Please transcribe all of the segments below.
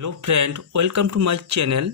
Hello friend, welcome to my channel.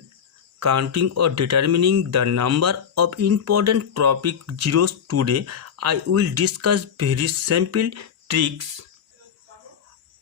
Counting or determining the number of important topic zeros today, I will discuss very simple tricks.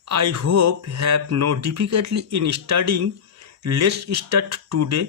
I hope have no difficulty in studying. Let's start today.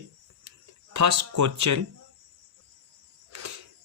First question.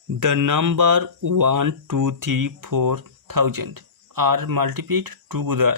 The number 1, 2, 3, 4,000 are multiplied together.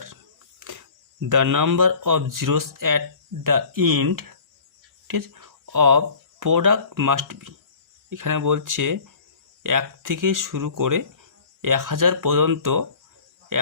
The number of zeros at the end of product must be, এখানে বলছে 1 থেকে শুরু করে 1000 পর্যন্ত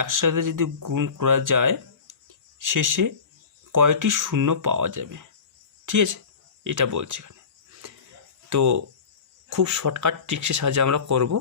একসাথে যদি গুণ করা যায় শেষে কয়টি শূন্য পাওয়া যাবে। ঠিক আছে, এটা বলছে এখানে। তো খুব শর্টকাট ট্রিক্সের সাহায্যে আমরা করব।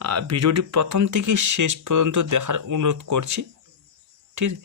আর ভিডিওটি প্রথম থেকে শেষ পর্যন্ত দেখার অনুরোধ করছি। ঠিক আছে,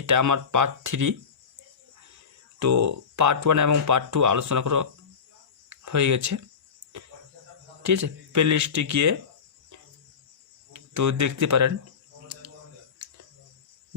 এটা আমার পার্ট 3। তো পার্ট 1 এবং পার্ট 2 আলোচনা করা হয়ে গেছে। ঠিক আছে, প্লেলিস্টে গিয়ে তো দেখতে পারেন।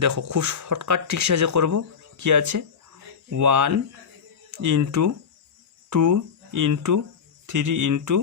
দেখো খুব শর্টকাট ট্রিক সাহায্যে করব। কি আছে, 1 into 2 into 3 into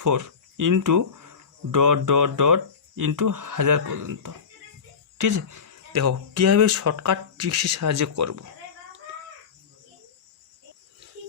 4 into dot dot dot into 1000 পর্যন্ত। ঠিক আছে, দেখো কীভাবে শর্টকাট ট্রিক্সের সাহায্যে করব।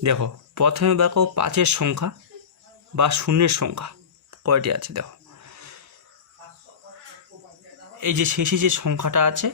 দেখো প্রথমে দেখো 5-এর সংখ্যা বা শূন্যের সংখ্যা কয়টি আছে। দেখো এই যে শেষে যে সংখ্যাটা আছে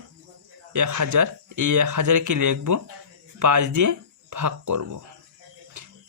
1000, এই 1000কে লিখব 5 দিয়ে ভাগ করব।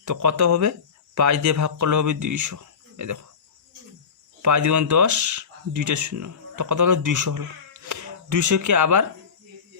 তো কত হবে, 5 দিয়ে ভাগ করলে হবে 200। এই দেখো 5 দুগুণ 10, 2টা শূন্য, তো কত হলো 200 হলো। 200কে আবার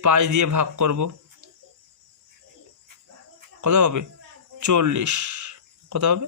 5 দিয়ে ভাগ করব, কত হবে 40। কত হবে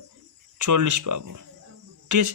40 পাবো। ঠিক আছে,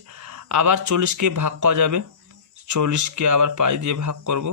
আবার 40কে ভাগ করা যাবে, 40কে আবার 5 দিয়ে ভাগ করব,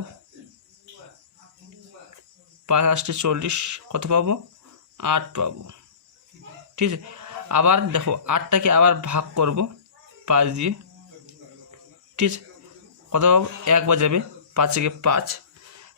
5 আসতে 40, কত পাবো 8 পাবো। ঠিক আছে, আবার দেখো 8টাকে আবার ভাগ করব 5 দিয়ে। ঠিক আছে, কত পাবো 1 বাজাবে, 5 থেকে 5।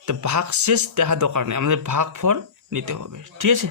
তো ভাগ শেষ দেখার দরকার নেই, আমাদের ভাগফল নিতে হবে। ঠিক আছে,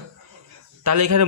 তাহলে এখানে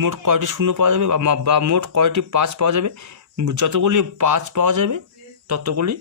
মোট কয়টি শূন্য পাওয়া যাবে বা মোট কয়টি 5 পাওয়া যাবে। যতগুলি 5 পাওয়া যাবে ততগুলি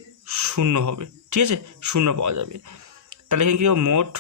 শূন্য হবে। ঠিক আছে, শূন্য পাওয়া যাবে। তাহলে এখানে কি হবে, মোট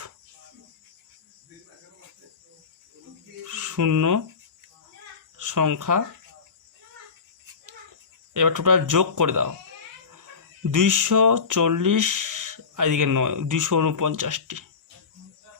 শূন্য সংখ্যা। এবার টোটাল যোগ করে দাও, 240 এদিকে 9, 249টি।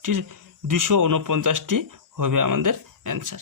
ঠিক আছে, 249টি হবে আমাদের অ্যান্সার।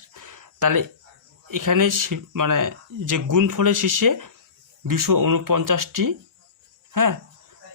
তাহলে এখানে মানে যে গুণফলের শেষে 249টি, হ্যাঁ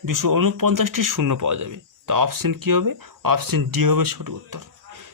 249টি শূন্য পাওয়া যাবে। তো অপশন কী হবে, অপশন ডি হবে সঠিক উত্তর।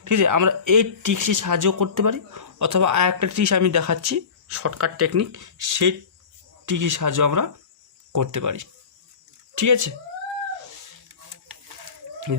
ঠিক আছে, আমরা এই ট্রিক্সে সাহায্য করতে পারি, অথবা আর একটা ট্রিক্স আমি দেখাচ্ছি শর্টকাট টেকনিক, সেই ট্রিক্সের সাহায্য আমরা করতে পারি। ঠিক আছে,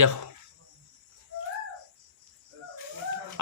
দেখো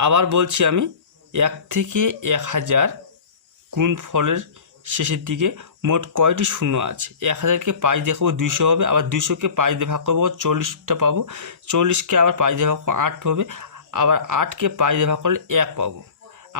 আবার বলছি আমি, 1 থেকে 1000 গুণফলের শেষের দিকে মোট কয়টি শূন্য আছে। 1000কে 5 দিয়ে খাবো 200 হবে, আবার 200কে 5 দিয়ে ভাগ করবো 40টা পাবো, 40কে আবার 5 দিয়ে ভাগ করবো 8 হবে, আবার 8কে 5 দিয়ে ভাগ করলে 1 পাবো।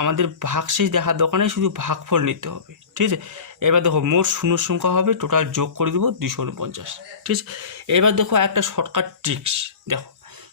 আমাদের ভাগশেষ দেখার দরকার নেই, শুধু ভাগফল নিতে হবে। ঠিক আছে, এবার দেখো মোট শূন্য সংখ্যা হবে, টোটাল যোগ করে দেবো 249। ঠিক আছে, এবার দেখো একটা শর্টকাট ট্রিক্স। দেখো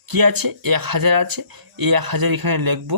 কি আছে, 1000 আছে, এই 1000 এখানে লিখবো।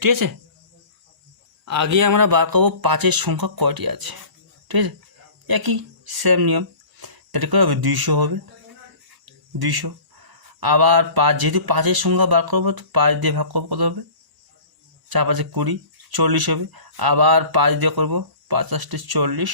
ঠিক আছে, আগে আমরা বার করবো 5-এর সংখ্যা কয়টি আছে। ঠিক আছে, একই সেম নিয়ম। তাহলে কী হবে, 200 হবে, 200। আবার 5, যেহেতু 5-এর সংখ্যা বার করবো তো 5 দিয়ে ভাগ করবো, কত হবে 4 5 20, 40 হবে। আবার 5 দিয়ে করবো, 5 আসতে 40,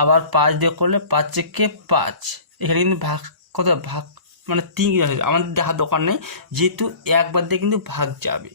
আবার 5 দিয়ে করলে 5 থেকে 5। এখানে কিন্তু ভাগ কত, ভাগ মানে 3 হবে, আমাদের দেখার দরকার নেই, যেহেতু একবার দিয়ে কিন্তু ভাগ যাবে।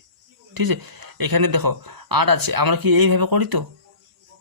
ঠিক আছে, এখানে দেখো 8 আছে, আমরা কি এইভাবে করি, তো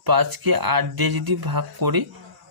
5কে 8 দিয়ে যদি ভাগ করি,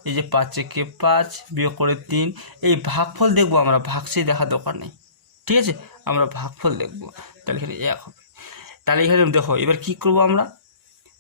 এই যে 5 থেকে 5 বিয়োগ করে 3, এই ভাগফল দেখবো আমরা, ভাগশেষ দেখার দরকার নেই। ঠিক আছে, আমরা ভাগফল দেখবো, তাহলে এখানে 1 হবে। তাহলে এখানে দেখো এবার কি করব আমরা,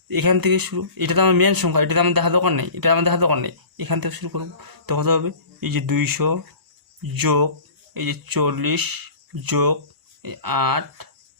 এখান থেকে শুরু, এটা তো আমার মেন সংখ্যা, এটা তো আমার দেখার দরকার নেই, এটা আমার দেখার দরকার নেই, এখান থেকে শুরু করবো। তো কত হবে, এই যে 200 যোগ এই যে 40 যোগ 8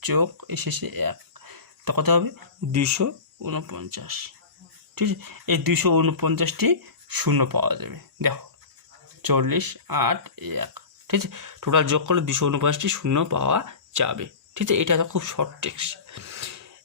যোগ শেষে 1, তো কত হবে 249। ঠিক আছে, এই 249টি শূন্য পাওয়া যাবে। দেখো 40, 8, 1, ঠিক আছে, টোটাল যোগ করলে 249টি শূন্য পাওয়া যাবে। ঠিক আছে, এটা খুব শর্ট টেক্সট।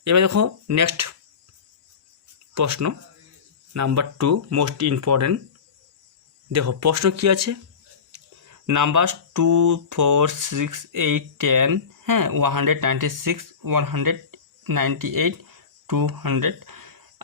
এবার দেখো নেক্সট প্রশ্ন নাম্বার 2, মোস্ট ইম্পর্টেন্ট। দেখো প্রশ্ন কি আছে, নাম্বার 2, 4, 6, 8, 10, হ্যাঁ 196, 198, 200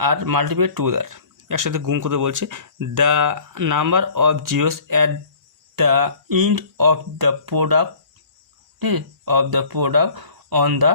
আর মাল্টিপ্লাই টু দ্যাট, একসাথে গুণ করতে বলছে। The number of zeros at the end of the product, ঠিক আছে, of the product on the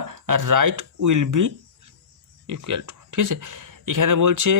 right will be equal to. ঠিক আছে, এখানে বলছে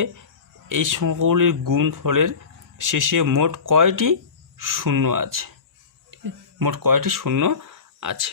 এই সংখ্যাগুলির গুণফলের শেষে মোট কয়টি শূন্য আছে, মোট কয়টি শূন্য আছে।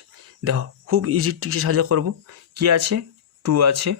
দেখো খুব ইজি ট্রিক্সে সাজা করব। কি আছে, 2 আছে,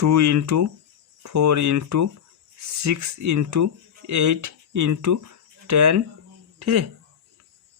2 ইন্টু 4 ইন্টু 6 ইন্টু 8 ইন্টু 10, ঠিক আছে,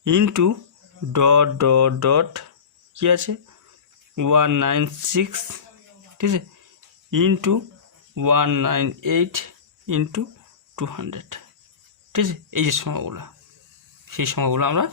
ইন্টু ডট ডট ডট কী আছে 196, ঠিক আছে, ইন্টু 198 ইন্টু 200। ঠিক আছে, এই যে সংখ্যাগুলো, সেই সংখ্যাগুলো আমরা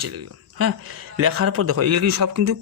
জেনে দিলাম। হ্যাঁ, লেখার পর দেখো এগুলো সব কিন্তু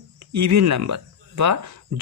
ইভেন নাম্বার বা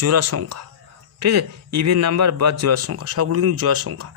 জোড়া সংখ্যা। ঠিক আছে, ইভেন নাম্বার বা জোড়া সংখ্যা, সবগুলো কিন্তু জোড়া সংখ্যা।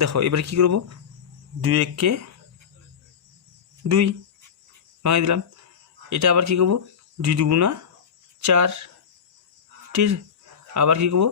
দেখো এবারে কী করবো, 2 একে 2 ভাঙিয়ে দিলাম। এটা আবার কী করবো, 2 দুগুণা 4, ঠিক আছে, আবার কী করবো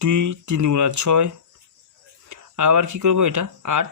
2 3 দুগুণা 6, আবার কী করবো এটা 8,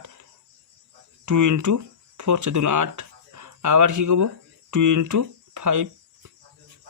2 ইন্টু 4 4 দুগুণা 8, আবার কী করবো 2 ইন্টু 5,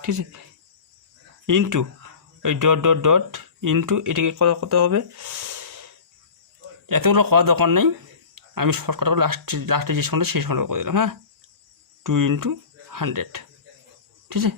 ঠিক আছে, ইন্টু ওই ডট ডট ডট ইন্টু এটাকে কত হবে, এতগুলো করার দরকার নেই, আমি শর্টকাট করে লাস্টে যে সংখ্যাটা সেই সংখ্যাটা করে দিলাম। হ্যাঁ, 2 ইন্টু 100, ঠিক আছে,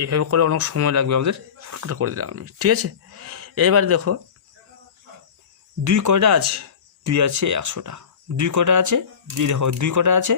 এইভাবে করে অনেক সময় লাগবে আমাদের, শর্টকাট করে দিলাম আমি। ঠিক আছে, এবার দেখো 2 কয়টা আছে, 2 আছে 100টা, 2 কটা আছে 2, দেখো 2 কটা আছে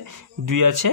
2 আছে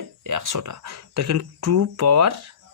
100টা, দেখেন 2 পাওয়ার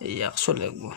এই 100 লিখবো,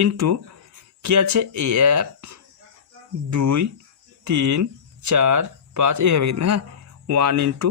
ইন্টু কী আছে এই 1 2 3 4 5 এইভাবে কিন্তু, হ্যাঁ 1 into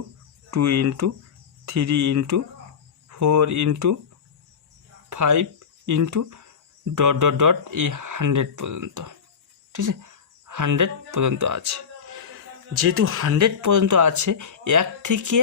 2 into 3 into 4 into 5 into dot dot dot এই 100 পর্যন্ত। ঠিক আছে, 100 পর্যন্ত আছে। যেহেতু 100 পর্যন্ত আছে, 1 থেকে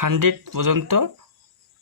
100 পর্যন্ত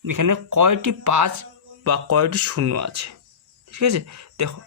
এখানে কয়টি 5 বা কয়টি শূন্য আছে। ঠিক আছে, দেখো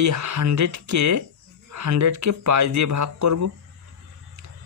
এই 100কে 5 দিয়ে ভাগ করব,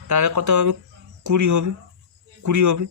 তাহলে কত হবে 20 হবে, 20 হবে।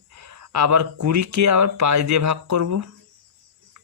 আবার 20কে আবার 5 দিয়ে ভাগ করব,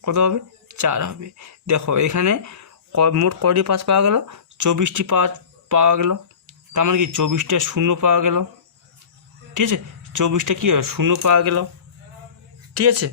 কত হবে 4 হবে। দেখো এখানে মোট কয়টি 5 পাওয়া গেল, 24টি 5 পাওয়া গেল, তার মানে কি 24টা শূন্য পাওয়া গেল। ঠিক আছে, 24টা কী হবে শূন্য পাওয়া গেল। ঠিক আছে,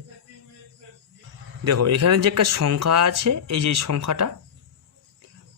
দেখো এখানে যে একটা সংখ্যা আছে, এই যে সংখ্যাটা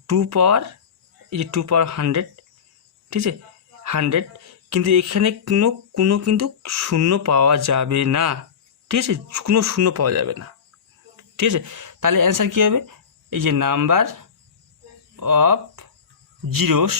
2 পাওয়ার, এই যে 2 পাওয়ার 100, ঠিক আছে 100, কিন্তু এখানে কোনো কিন্তু শূন্য পাওয়া যাবে না। ঠিক আছে, কোনো শূন্য পাওয়া যাবে না। ঠিক আছে, তাহলে অ্যান্সার কী হবে, এই যে নাম্বার অফ জিরোস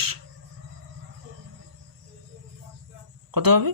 কত হবে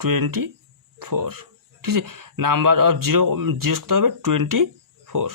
24। ঠিক আছে, নাম্বার অফ জিরোস কত হবে 24।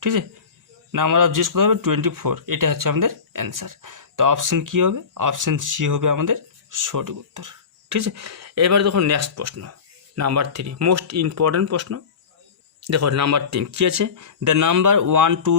ঠিক আছে, নাম্বার অফ জিরোস কত হবে 24, এটা হচ্ছে আমাদের অ্যান্সার। তো অপশান কী হবে, অপশান সি হবে আমাদের সঠিক উত্তর। ঠিক আছে, এবার দেখো নেক্সট প্রশ্ন নাম্বার 3, মোস্ট ইম্পর্ট্যান্ট প্রশ্ন। দেখো নাম্বার 3 কী আছে, দ্য নাম্বার 1 2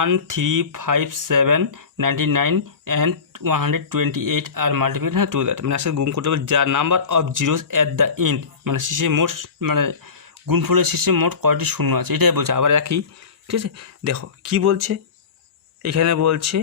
1 3 5 7 99 অ্যান্ড 128 আর মাল্টিপ্লাই টু দ্যাট, মানে আসলে গুণ করতে হবে যার number of zeros at the end, মানে শেষে মোট, মানে গুণফলের শেষে মোট কয়টি শূন্য আছে, এটাই বলছে। আবার একই, ঠিক আছে, দেখো কি বলছে, এখানে বলছে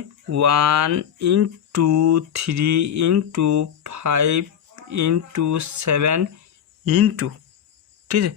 1 ইন্টু 3 ইন্টু 5 ইন্টু 7 ইন্টু, ঠিক আছে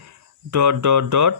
ডট ডট ডট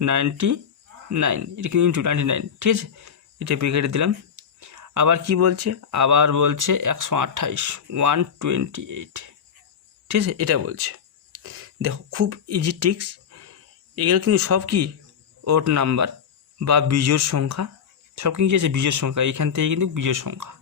99, এটা কি ইন্টু 99, ঠিক আছে, এটা ব্রেকেটে দিলাম। আবার কি বলছে, আবার বলছে 128 128, ঠিক আছে, এটা বলছে। দেখো খুব ইজি ট্রিক্স, এগুলো কিন্তু সব কি ওড নাম্বার বা বিজোড় সংখ্যা, সব কিন্তু কী আছে বিজোড় সংখ্যা, এখান থেকে কিন্তু বিজোড় সংখ্যা,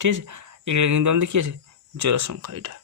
ঠিক আছে। এগুলো কিন্তু আমাদের কী আছে জোড়া সংখ্যা। এটা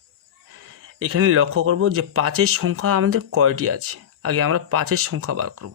এখানে লক্ষ্য করব যে 5-এর সংখ্যা আমাদের কয়টি আছে। আগে আমরা 5-এর সংখ্যা বার করব।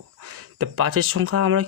তো 5-এর সংখ্যা আমরা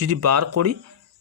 যদি বার করি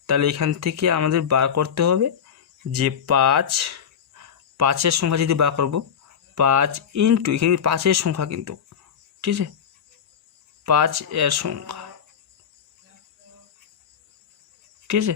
তাহলে এখান থেকে আমাদের বার করতে হবে যে 5-এর সংখ্যা যদি বার করব 5 ইন্টু, এখানে 5-এর সংখ্যা কিন্তু, ঠিক আছে, 5-এর সংখ্যা, ঠিক আছে।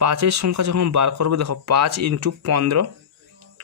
5-এর সংখ্যা যখন বার করবো দেখো 5 ইন্টু 15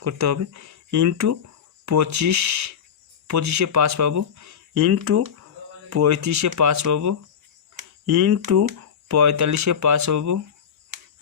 করতে হবে, ইন্টু 25, 25-এ 5 পাবো, ইন্টু 35-এ 5 পাবো, ইন্টু 45-এ 5 পাবো,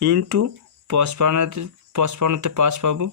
ইন্টু 55-তে 5 পাবো,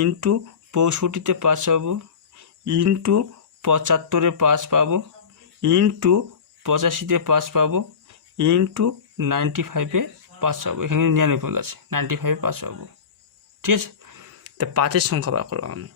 ইন্টু 65-তে 5 পাবো, ইন্টু 75-এ 5 পাবো, ইন্টু 85-তে 5 পাবো, ইন্টু 95-এ 5 পাবো। এখানে 99 আছে, 95-এ 5 পাবো, ঠিক আছে। তা 5-এর সংখ্যা বার করলাম আমি।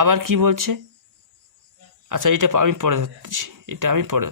আবার কি বলছে, আচ্ছা এটা আমি পরে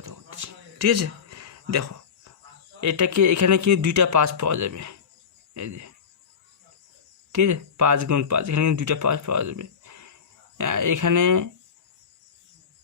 ধরতেছি, ঠিক আছে। দেখো এটাকে এখানে কি 2টা 5 পাওয়া যাবে, এই যে, ঠিক আছে, 5 গুণ 5, এখানে 2টা 5 পাওয়া যাবে। এখানে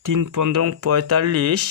3 15 45,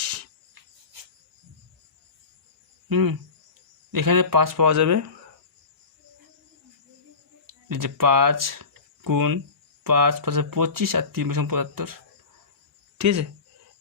এখানে 5 পাওয়া যাবে, এই যে 5 গুণ 5 5 25 আর 3 75, ঠিক আছে।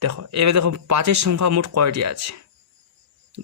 দেখো এবার দেখো 5-এর সংখ্যা মোট কয়টি আছে,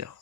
দেখো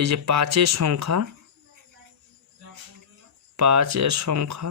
এই যে 5-এর সংখ্যা, 5-এর সংখ্যা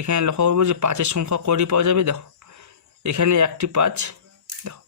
এখানে লক্ষ্য করবো যে 5-এর সংখ্যা কয়টি পাওয়া যাবে। দেখো এখানে একটি 5, দেখো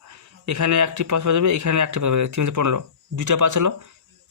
এখানে একটি 5 পাওয়া যাবে, এখানে একটি 5 পাওয়া যাবে, 3 15, 2টা 5 হলো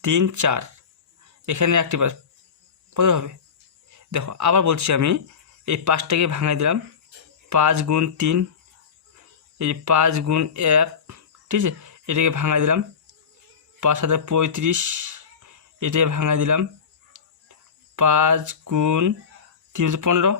3 4, এখানে একটি 5 কত হবে। দেখো আবার বলছি আমি, এই 5টাকে ভাঙাই দিলাম, 5 গুণ 3, এই 5 গুণ 1, ঠিক আছে, এটাকে ভাঙাই দিলাম, 5 7 35, এটাকে ভাঙাই দিলাম, 5 গুণ 3 15,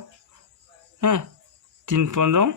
হ্যাঁ 3 15,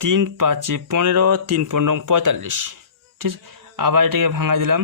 3 5 15, 3 15 45, ঠিক আছে। আবার এটাকে ভাঙাই দিলাম,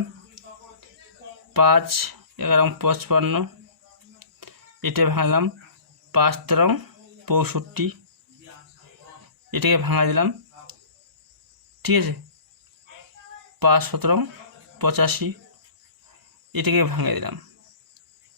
5 11 55, এটা ভাঙলাম, 5 13 65, এটাকে ভাঙাই দিলাম, ঠিক আছে, 5 17 85, এটাকে ভাঙিয়ে দিলাম,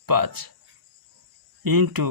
5 ইন্টু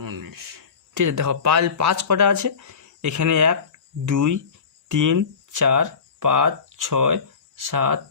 19, ঠিক আছে। দেখো 5 কটা আছে, এখানে 1 2 3 4 5 6 7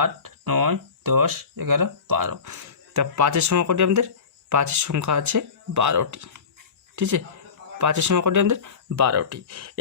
8 9 10 11 12, তা 5-এর সংখ্যা কটি আমাদের, 5-এর সংখ্যা আছে 12টি, ঠিক আছে। 5-এর সংখ্যা কটি আমাদের 12টি।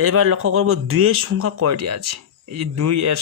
এবার লক্ষ্য করবো 2-এর সংখ্যা কয়টি আছে, এই যে 2-এর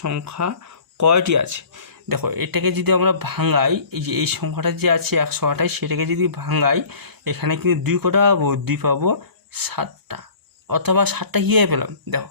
সংখ্যা কয়টি আছে। দেখো এটাকে যদি আমরা ভাঙাই, এই যে এই সংখ্যাটা যে আছে 128, সেটাকে যদি ভাঙাই এখানে কিন্তু 2 কটা পাবো, 2 পাবো 7টা, অথবা 7টা কীভাবে পেলাম। দেখো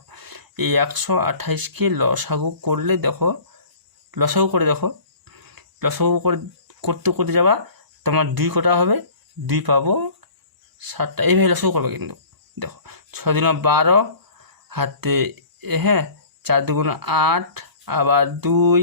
এই 128কে লসাগু করলে, দেখো লসাগু করে দেখো, লসাগু করতে যাবা তোমার 2 কটা হবে, 2 পাবো 7টা, এইভাবে লসাগু করবে কিন্তু। দেখো 6 দুগুণে 12, হাতে হ্যাঁ 4 দুগুণে 8, আবার 2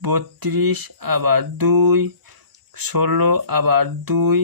32, আবার 2 16, আবার 2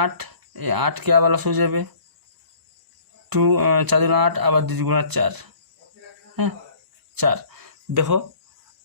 8, এই 8কে আবার লসাগু যাবে 2 4 দুগুণে 8, আবার 2 দুগুণে 4, হ্যাঁ 4। দেখো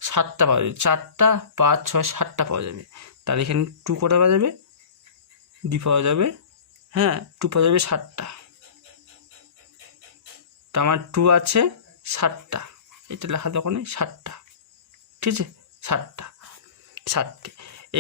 7টা পাওয়া যাবে, 4টা 5 6 7টা পাওয়া যাবে। তাহলে এখানে 2 কটা পাওয়া যাবে, 2 পাওয়া যাবে, হ্যাঁ 2 পাওয়া যাবে 7টা, তো আমার 2 আছে 7টা, এটা লেখা দরকার নেই, 7টা, ঠিক আছে, 7টি।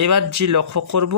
এবার যে লক্ষ্য করব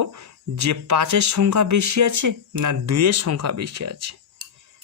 যে 5-এর সংখ্যা বেশি আছে না 2-এর সংখ্যা বেশি আছে।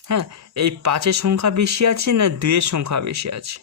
হ্যাঁ এই 5-এর সংখ্যা বেশি আছে না 2-এর সংখ্যা বেশি আছে,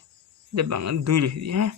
যে বাংলা 2 লিখে দিই। হ্যাঁ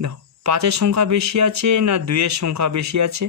দেখো 5-এর সংখ্যা বেশি আছে না 2-এর সংখ্যা বেশি আছে,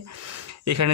এখানে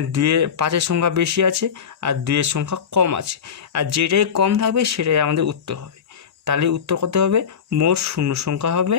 5-এর সংখ্যা বেশি আছে আর 2-এর সংখ্যা কম আছে, আর যেটাই কম থাকবে সেটাই আমাদের উত্তর হবে। তাহলে উত্তর কত হবে, মোট শূন্য সংখ্যা হবে,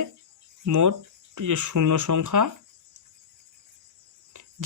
মোট শূন্য সংখ্যা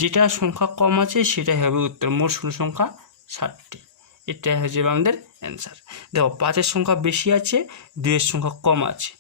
যেটা সংখ্যা কম আছে সেটাই হবে উত্তর। মোট শূন্য সংখ্যা 60টি। এটাই হয়ে যাবে আমাদের অ্যান্সার। দেখো 5-এর সংখ্যা বেশি আছে, 2-এর সংখ্যা কম আছে,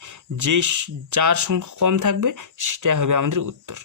যার সংখ্যা কম থাকবে সেটাই হবে আমাদের উত্তর।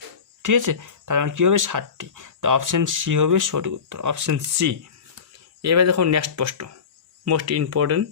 ঠিক আছে, তার মানে কী হবে 60টি। তো অপশান সি হবে সঠিক উত্তর, অপশান সি। এবার দেখো নেক্সট প্রশ্ন, মোস্ট ইম্পর্টেন্ট।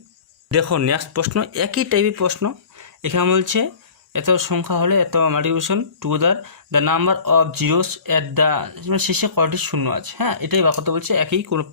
দেখো নেক্সট প্রশ্ন একই টাইপের প্রশ্ন। এখানে বলছে এত সংখ্যা হলে এত multiplication together the number of zeros at the, শেষে কয়টি শূন্য আছে। হ্যাঁ, এটাই বা কথা বলছে, একই কোনো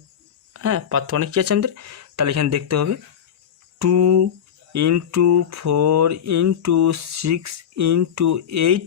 পার্থক্য কী আছে আমাদের। তাহলে এখানে দেখতে হবে 2 × 4 × 6 × 8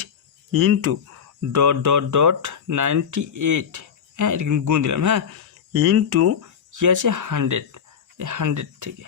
× ... 98। হ্যাঁ, এটা কিন্তু গুণ দিলাম। হ্যাঁ, ইন্টু কী আছে 100, 100 থেকে।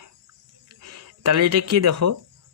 তাহলে এটা কি দেখো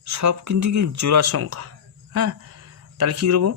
সব কিন্তু কি জোড়া সংখ্যা। হ্যাঁ, তাহলে কী করবো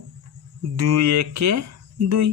2 একে 2।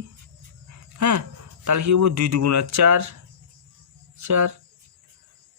হ্যাঁ, তাহলে কী করবো 2 2 4, 4।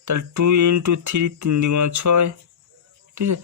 তাহলে 2 × 3 3 2 6। ঠিক আছে,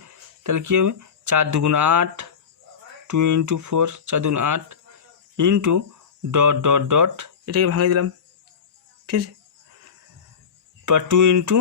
তাহলে কী হবে 4 2 8, 2 × 4 4 2 8 ইন্টু ... এটাকে ভাঙিয়ে দিলাম। ঠিক আছে, বা 2 ×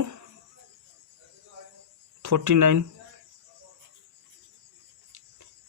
49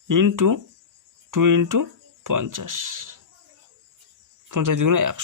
ইন্টু 2 × 50, 50 2 100।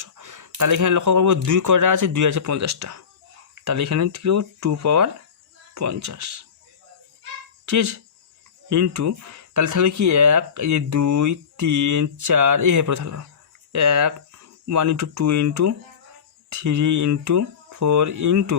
তাহলে এখানে লক্ষ্য করবো 2 কয়টা আছে, 2 আছে 50টা। তাহলে এখানে কী করবো 2 পাওয়ার 50। ঠিক আছে, ইন্টু তাহলে কি 1 এই 2 3 4 এইভাবে পড়ে থাকলো 1 1 × 2 × 3 × 4 ইন্টু ...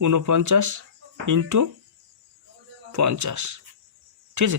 49 ইন্টু 50। ঠিক আছে,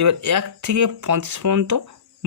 এবার 1 থেকে 50 পর্যন্ত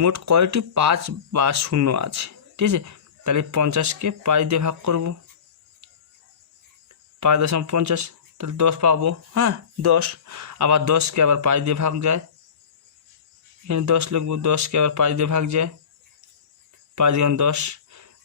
মোট কয়টি 5 বা 0 আছে। ঠিক আছে, তাহলে 50কে 5 দিয়ে ভাগ করবো, 5.50, তাহলে 10 পাবো। হ্যাঁ 10, আবার 10কে আবার 5 দিয়ে ভাগ যায়, এখানে 10 লিখবো, 10কে আবার 5 দিয়ে ভাগ যায়, 5 × 10।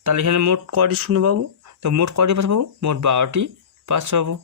তাহলে এখানে মোট কয়টি 0 পাবো, তো মোট কয়টি 5 পাবো, মোট 12টি 5 পাবো।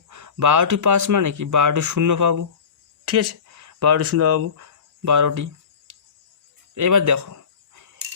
12টি 5 মানে কি 12টি 0 পাবো। ঠিক আছে, 12টি 0 পাবো, 12টি। এবার দেখো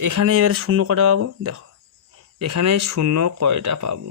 এখানে এবারে 0 কয়টা পাবো, দেখো এখানে 0 কয়টা পাবো।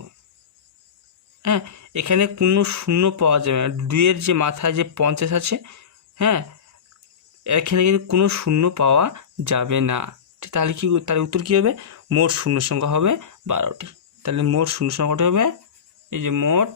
হ্যাঁ, এখানে কোনো 0 পাওয়া যাবে না, 2-এর যে মাথায় যে 50 আছে, হ্যাঁ এখানে কিন্তু কোনো 0 পাওয়া যাবে না। তাহলে কি, তাহলে উত্তর কী হবে, মোট শূন্য সংখ্যা হবে 12টি। তাহলে মোট শূন্য সংখ্যাটা হবে, এই যে মোট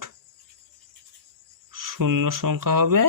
শূন্য সংখ্যা হবে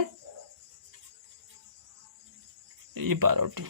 এই 12টি।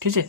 ঠিক আছে,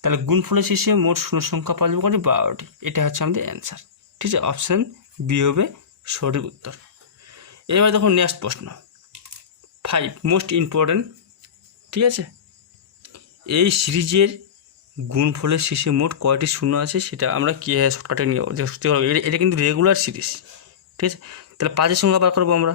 তাহলে গুণফলের শেষে মোট শূন্য সংখ্যা পাওয়া যাবে কয়টি, 12টি। এটা হচ্ছে আমাদের অ্যান্সার। ঠিক আছে, অপশান বি হবে সঠিক উত্তর। এবার দেখো নেক্সট প্রশ্ন 5, মোস্ট ইম্পর্ট্যান্ট। ঠিক আছে, এই সিরিজের গুণফলের শেষে মোট কয়টি শূন্য আছে সেটা আমরা কী শর্টকাটে নিয়ে যাবো। এটা কিন্তু রেগুলার সিরিজ। ঠিক আছে, তাহলে 5-এর সংখ্যা বার করবো আমরা।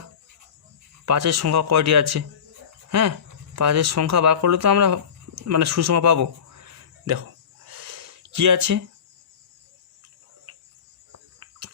5-এর সংখ্যা কয়টি আছে, হ্যাঁ 5-এর সংখ্যা বার করলে তো আমরা শূন্য সংখ্যা পাবো। দেখো কী আছে,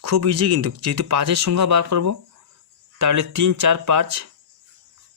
খুব ইজি কিন্তু, যেহেতু 5-এর সংখ্যা বার করব তাহলে 3 4 5,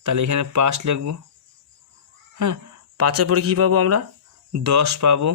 তাহলে এখানে 5 লিখব। হ্যাঁ, 5-এর পরে কী পাবো আমরা, 10 পাবো।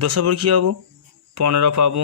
10-এর পরে কী পাবো, 15 পাবো।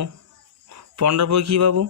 15-এর পরে কী পাবো,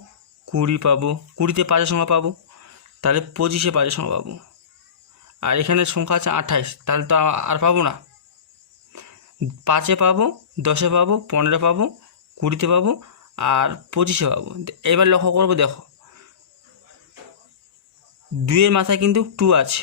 20 পাবো। 20-তে 5-এর সংখ্যা পাবো, তাহলে 25-এ 5-এর সংখ্যা পাবো। আর এখানে সংখ্যা আছে 28, তাহলে তো আর পাবো না। 5-এ পাবো, 10-এ পাবো, 15-এ পাবো, 20-তে পাবো, আর 25-এ পাবো। এবার লক্ষ্য করবো, দেখো 2-এর মাথায় কিন্তু 2 আছে,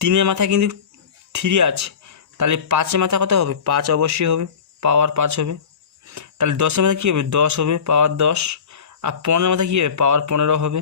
3-এর মাথায় কিন্তু 3 আছে, তাহলে 5-এর মাথায় কত হবে, 5 অবশ্যই হবে, পাওয়ার 5 হবে। তাহলে 10-এর মাথায় কী হবে, 10 হবে, পাওয়ার 10। আর 15-এর মাথায় কী হবে, পাওয়ার 15 হবে।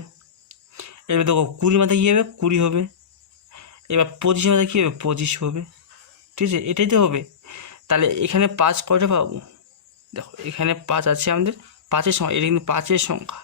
এবার দেখো 20-এর মাথায় কী হবে, 20 হবে। এবার 25-এর মাথায় কী হবে, 25 হবে। ঠিক আছে, এটাই তো হবে। তাহলে এখানে 5 কয়টা পাবো, দেখো এখানে 5 আছে আমাদের, 5-এর সংখ্যা, এটা কিন্তু 5-এর সংখ্যা,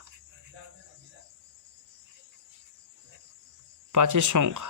5-এর সংখ্যা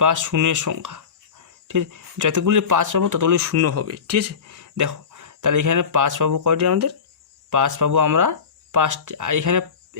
বা শূন্যের সংখ্যা। ঠিক আছে, যতগুলি 5 পাবো ততগুলি 0 হবে। ঠিক আছে, দেখো তাহলে এখানে 5 পাবো কয়টি আমাদের, 5 পাবো আমরা 5টি। আর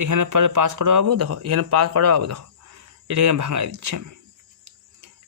এখানে পারলে 5 কটা পাবো, দেখো এখানে 5 কটা পাবো, দেখো এটা এখানে ভাঙাই দিচ্ছি আমি,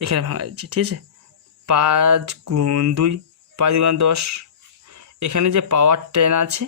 এখানে ভাঙাই দিচ্ছি। ঠিক আছে, 5 × 2, 5 × 10, এখানে যে পাওয়ার 10 আছে,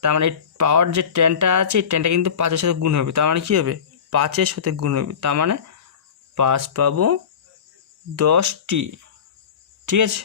তার মানে এই পাওয়ার যে 10টা আছে, এই 10টা কিন্তু 5-এর সাথে গুণ হবে, তার মানে কী হবে 5-এর সাথে গুণ হবে, তার মানে 5 পাবো 10টি, ঠিক আছে।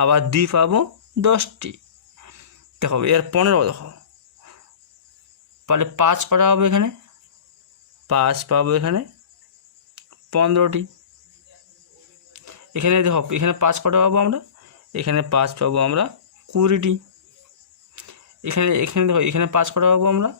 আবার 2 পাবো 10টি। দেখো এর 15 দেখো, তাহলে 5 করা হবে এখানে, 5 পাবো এখানে 15টি। এখানে দেখো এখানে 5 কটা পাবো আমরা, এখানে 5 পাবো আমরা 20টি। এখানে দেখো এখানে 5 কটা পাবো আমরা,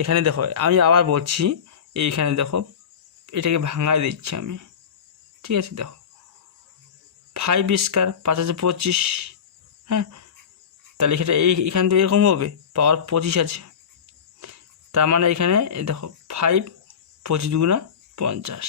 এখানে দেখো আমি আবার বলছি, এইখানে দেখো এটাকে ভাঙায় দিচ্ছি আমি, ঠিক আছে। দেখো 5 স্কয়ার 5 আছে 25, হ্যাঁ, তাহলে এখানে এখান থেকে এরকম হবে, পাওয়ার 25 আছে, তার মানে এখানে দেখো 5 25 দুগুণা 50,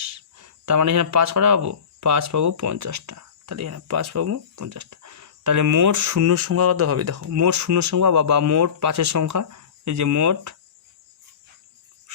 তার মানে এখানে 5 কটা পাবো, 5 পাবো 50টা, তাহলে এখানে 5 পাবো 50টা। তাহলে মোট শূন্য সংখ্যা কত হবে, দেখো মোট শূন্য সংখ্যা বা মোট 5-এর সংখ্যা, এই যে মোট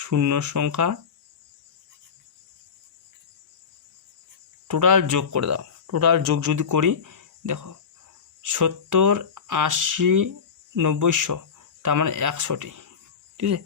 শূন্য সংখ্যা টোটাল যোগ করে দাও, টোটাল যোগ যদি করি দেখো 70 80 90 100, তার মানে 100টি, ঠিক আছে।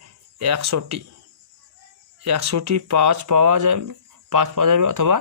100টি 5 পাওয়া যাবে, 5 পাওয়া যাবে, অথবা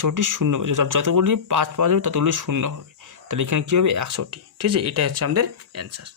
100টি শূন্য, যতগুলি 5 পাওয়া যাবে ততগুলি শূন্য হবে, তাহলে এখানে কী হবে 100টি, ঠিক আছে। এটা হচ্ছে আমাদের অ্যান্সার,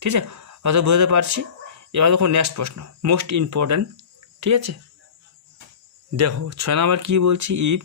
ঠিক আছে। হয়তো বুঝতে পারছি। এবার দেখো নেক্সট প্রশ্ন, মোস্ট ইম্পর্ট্যান্ট, ঠিক আছে। দেখো 6 নাম্বার কী বলছি, ইফ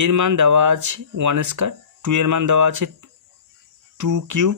এর মান দেওয়া আছে 1 স্কয়ার, 2 এর মান দেওয়া আছে 2 কিউব,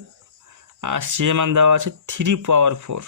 আর সি এর মান দেওয়া আছে 3 পাওয়ার 4,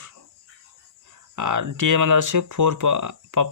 আর ডি এর মান দেওয়া আছে 4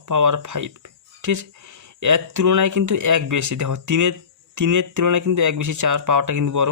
পাওয়ার 5, ঠিক আছে। এর তুলনায় কিন্তু 1 বেশি, দেখো 3-এর তুলনায় কিন্তু 1 বেশি, 4 পাওয়ারটা কিন্তু বড়।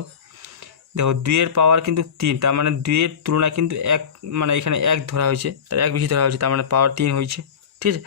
দেখো 2 এর পাওয়ার কিন্তু 3, তার মানে 2 এর তুলনায় কিন্তু 1, মানে এখানে 1 ধরা হয়েছে, তার 1 বেশি ধরা হয়েছে, তার মানে পাওয়ার 3 হয়েছে, ঠিক আছে।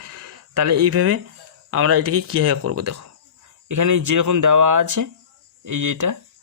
তাহলে এইভাবে আমরা এটাকে কীভাবে করবো, দেখো এখানে যেরকম দেওয়া আছে এই যে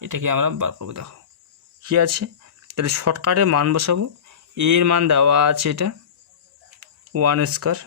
এটাকে আমরা বার করবো। দেখো কী আছে, তাহলে শর্টকাটে মান বসাবো, এর মান দেওয়া আছে এটা 1 স্কয়ার,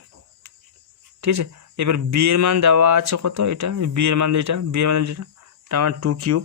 ঠিক আছে। এবার বি এর মান দেওয়া আছে কত, এটা বি এর মান যেটা, তার মানে 2 কিউব,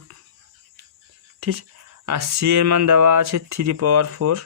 ঠিক আছে। আর সি এর মান দেওয়া আছে 3 পাওয়ার 4,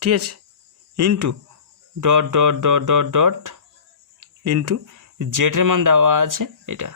ঠিক আছে, into dot dot dot dot dot into জেডের মান দেওয়া আছে এটা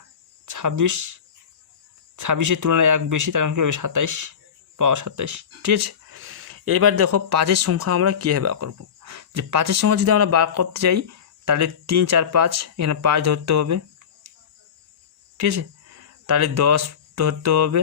26-এর তুলনায় 1 বেশি, তার মানে কী হবে 27 পাওয়ার 27, ঠিক আছে। এবার দেখো 5-এর সংখ্যা আমরা কীভাবে বার করবো, যে 5-এর সংখ্যা যদি আমরা বার করতে চাই তাহলে 3 4 5, এখানে 5 ধরতে হবে, ঠিক আছে। তাহলে 10 ধরতে হবে,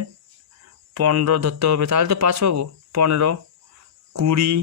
15 ধরতে হবে, তাহলে তো 5 পাবো, 15 20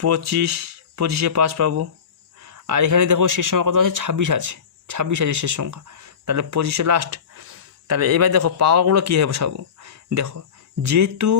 25, 25-এ 5 পাবো। আর এখানে দেখো শেষ সংখ্যা কত আছে, 26 আছে, 26 আছে শেষ সংখ্যা, তাহলে 25-এ লাস্ট। তাহলে এবার দেখো পাওয়ারগুলো কীভাবে বসাবো, যেহেতু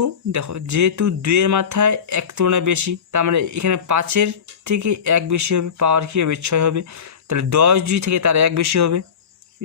2 এর মাথায় 1 তুলনায় বেশি, তার মানে এখানে 5-এর থেকে 1 বেশি হবে, পাওয়ার কী হবে 6 হবে। তাহলে 10 থেকে তার 1 বেশি হবে,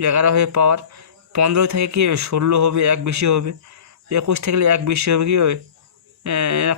11 হবে পাওয়ার। 15 থেকে কী হবে 16 হবে, 1 বেশি হবে। 21 থেকে 1 বেশি হবে, কী হবে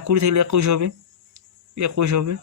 20 থেকে 21 হবে, 21 হবে।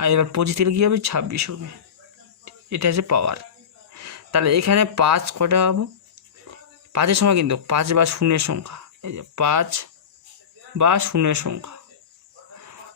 আর এবার 25 থেকে কী হবে 26 হবে, এটা হচ্ছে পাওয়ার। তাহলে এখানে 5 কটা পাবো, 5-এর সংখ্যা কিন্তু 5 বা শূন্যের সংখ্যা, এই যে 5 বা শূন্যের সংখ্যা,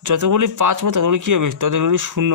যতগুলি 5 হবে ততগুলি কী হবে, ততগুলি শূন্য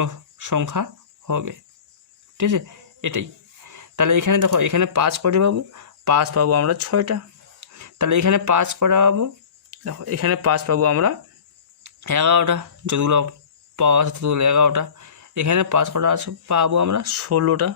সংখ্যা হবে, ঠিক আছে, এটাই। তাহলে এখানে দেখো এখানে 5 কটা পাবো, 5 পাবো আমরা 6টা। তাহলে এখানে 5 কটা পাবো, দেখো এখানে 5 পাবো আমরা 11টা, যতগুলো পাওয়া আছে ততগুলো 11টা। এখানে 5 কটা আছে পাবো আমরা 16টা।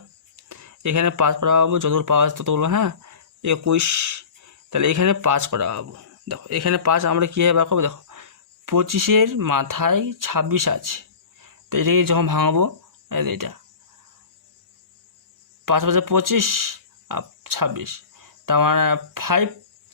এখানে 5 কটা পাবো, যতগুলো পাওয়া আছে ততগুলো, হ্যাঁ 21। তাহলে এখানে 5 কটা পাবো, দেখো এখানে 5 আমরা কীভাবে বার করবো, দেখো 25-এর মাথায় 26 আছে, তো এটাকে যখন ভাঙবো এটা 5 5 25 আর 26, তার মানে 5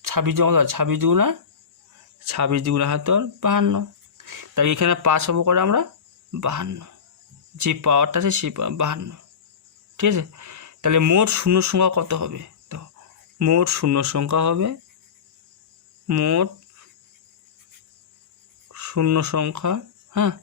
26 যখন 26 দুগুণা 52। তাই এখানে 5 পাবো করে আমরা 52, যে পাওয়ারটা আছে সেই 52, ঠিক আছে। তাহলে মোট শূন্য সংখ্যা কত হবে, তো মোট শূন্য সংখ্যা হবে, মোট শূন্য সংখ্যা, হ্যাঁ,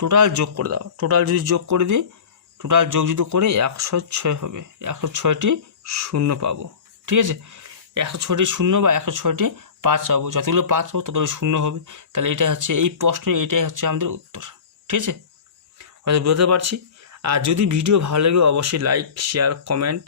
টোটাল যোগ করে দাও, টোটাল যদি যোগ করে দিই, টোটাল যোগ যদি করে 106 হবে, 106টি শূন্য পাবো, ঠিক আছে। 106টি শূন্য বা 106টি 5 পাবো, যতগুলো 5 পাবো ততগুলো শূন্য হবে। তাহলে এটা হচ্ছে এই প্রশ্নে, এটাই হচ্ছে আমাদের উত্তর। ঠিক আছে, হয়তো বলতে পারছি। আর যদি ভিডিও ভালো লাগে অবশ্যই লাইক, শেয়ার, কমেন্ট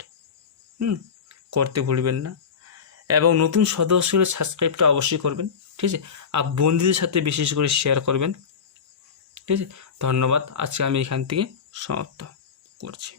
করতে ভুলবেন না, এবং নতুন সদস্য হলে সাবস্ক্রাইবটা অবশ্যই করবেন। ঠিক আছে, আর বন্ধুদের সাথে বিশেষ করে শেয়ার করবেন। ঠিক আছে, ধন্যবাদ। আজকে আমি এখান থেকে সমাপ্ত করছি।